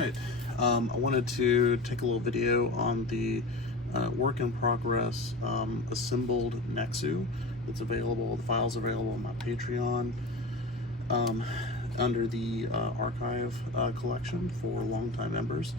right, I wanted to take a little video on the work in progress assembled Nexu that's available. The file's available on my Patreon under the archive collection for longtime members.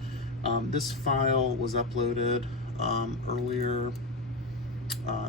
This file was uploaded earlier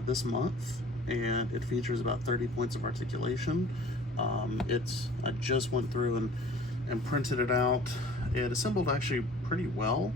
this month, and it features about 30 points of articulation. I just went through and printed it out. It assembled actually pretty well.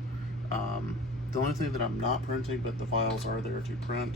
The only thing that I'm not printing, but the files are there to print,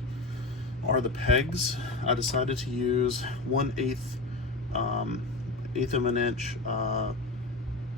are the pegs. I decided to use 1/8 of an inch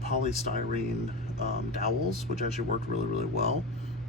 polystyrene dowels, which actually worked really well.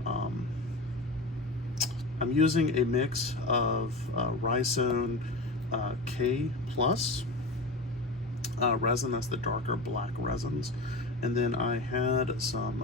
I'm using a mix of Rhizone K plus resin, that's the darker black resins, and then I had some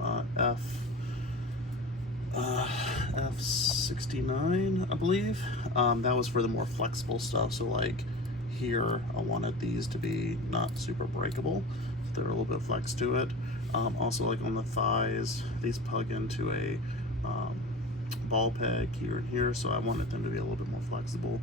F69, I believe. That was for the more flexible stuff. So like here, I wanted these to be not super breakable. They're a little bit flex to it. Also, like on the thighs, these plug into a ball peg here and here, so I wanted them to be a little bit more flexible.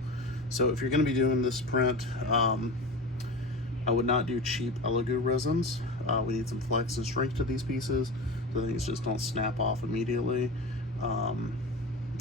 So if you're going to be doing this print, I would not do cheap Elegoo resins. We need some flex and strength to these pieces, so things just don't snap off immediately.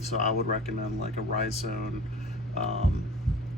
So I would recommend like a Rhizone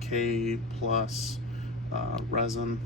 K plus resin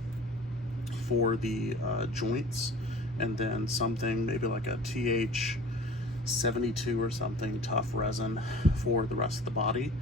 for the joints, and then something maybe like a TH72 or something tough resin for the rest of the body.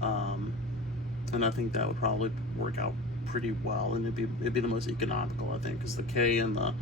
And I think that would probably work out pretty well, and it'd be the most economical, I think, because the K and the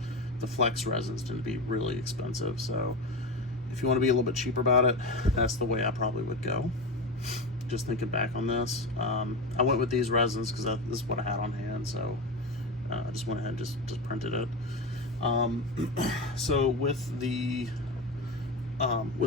flex resins tend to be really expensive. So if you want to be a little bit cheaper about it, that's the way I probably would go. Just thinking back on this, I went with these resins because this is what I had on hand, so I just went ahead and just printed it. So with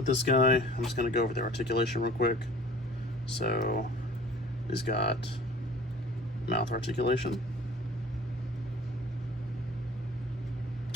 this guy, I'm just going to go over the articulation real quick. So he's got mouth articulation.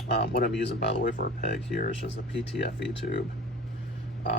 What I'm using, by the way, for a peg here is just a PTFE tube.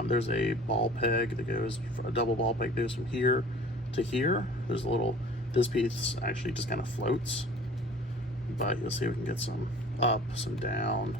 There's a ball peg that goes, a double ball peg goes from here to here. There's a little, this piece actually just kind of floats, but you'll see we can get some up, some down,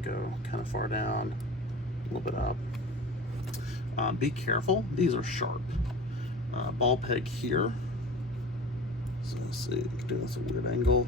go kind of far down, a little bit up. Be careful, these are sharp. Ball peg here. So let's see, we can do this at a weird angle.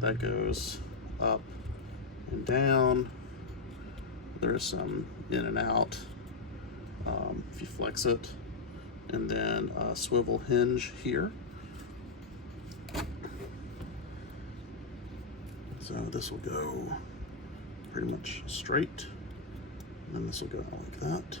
That goes up and down. There's some in and out if you flex it. And then a swivel hinge here. So this will go pretty much straight. And then this will go like that.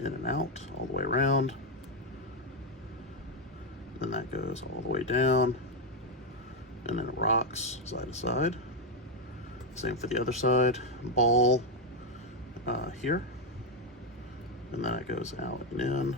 In and out, all the way around. Then that goes all the way down, and then it rocks side to side. Same for the other side. Ball here, and then it goes out and in,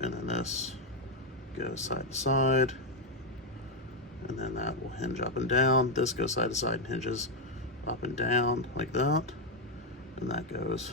and then this goes side to side, and then that will hinge up and down. This goes side to side and hinges up and down like that, and that goes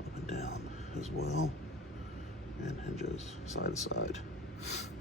up and down as well, and hinges side to side.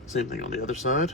Same thing on the other side.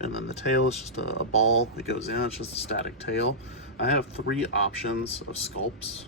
And then the tail is just a ball that goes in. It's just a static tail. I have 3 options of sculpts,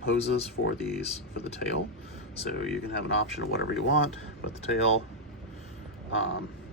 poses for the tail. So you can have an option of whatever you want, but the tail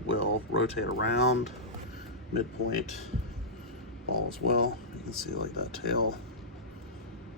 will rotate around, midpoint ball as well. You can see like that tail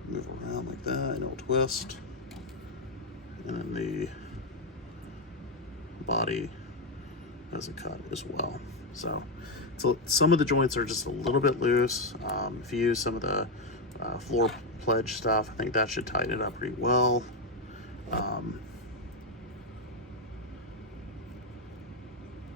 move around like that, and it'll twist. And then the body has a cut as well. So some of the joints are just a little bit loose. If you use some of the floor pledge stuff, I think that should tighten it up pretty well.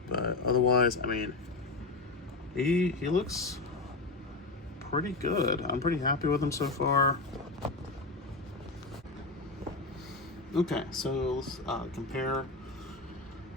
But otherwise, I mean, he looks pretty good. I'm pretty happy with him so far. Okay, so let's compare.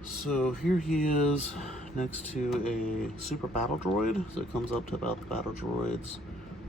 So here he is next to a super battle droid. So it comes up to about the battle droid's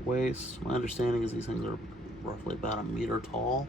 waist. My understanding is these things are roughly about 1 meter tall.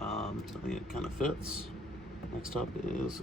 So I think it kind of fits. Next up is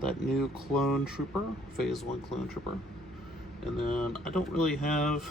that new clone trooper, phase 1 clone trooper. And then I don't really have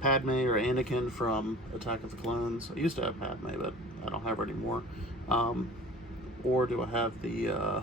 Padme or Anakin from Attack of the Clones. I used to have Padme, but I don't have her anymore. Or do I have the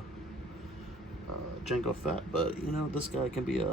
Jango Fett? But you know, this guy can be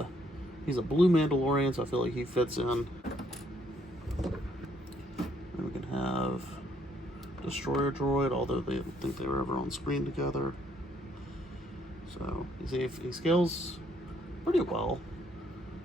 he's a blue Mandalorian, so I feel like he fits in. And we can have Destroyer Droid, although they don't think they were ever on screen together. So you see, he scales pretty well.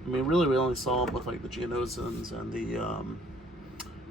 I mean, really, we only saw him with like the Geonosians and the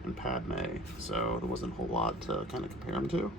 and Padme, so there wasn't a whole lot to kind of compare him to.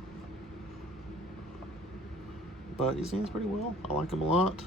But he stands pretty well. I like him a lot.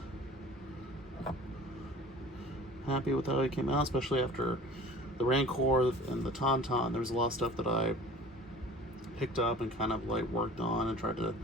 Happy with how he came out, especially after the Rancor and the Tauntaun. There was a lot of stuff that I picked up and kind of like worked on and tried to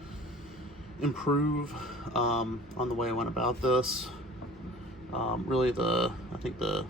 improve on the way I went about this. Really, I think the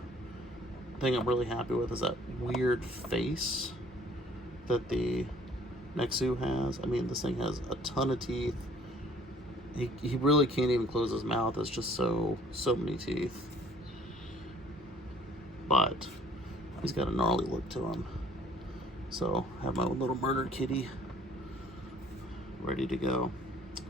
thing I'm really happy with is that weird face that the Nexu has. I mean, this thing has a ton of teeth. He really can't even close his mouth. It's just so many teeth. But he's got a gnarly look to him. So I have my own little murder kitty ready to go.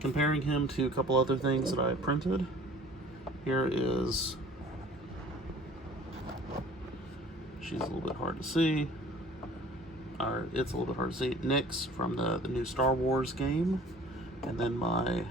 Comparing him to a couple other things that I printed. Here is, she's a little bit hard to see, or it's a little bit hard to see, Nyx from the new Star Wars game, and then my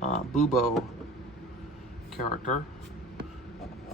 Bubo character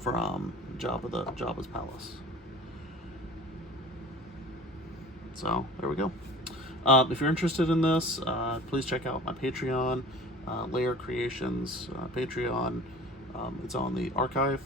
from Jabba's Palace. So there we go. If you're interested in this, please check out my Patreon, Layer Creations Patreon. It's on the archive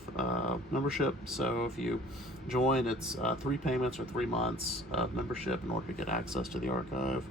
membership, so if you join, it's 3 payments or 3 months of membership in order to get access to the archive.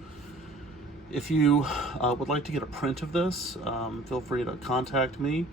If you would like to get a print of this, feel free to contact me,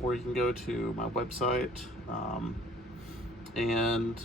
or you can go to my website and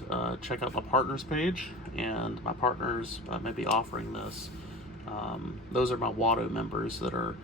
check out my partners page, and my partners may be offering this. Those are my Watto members that are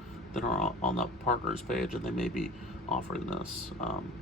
on the partners page, and they may be offering this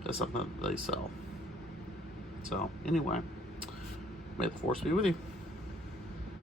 as something that they sell. So anyway, may the force be with you.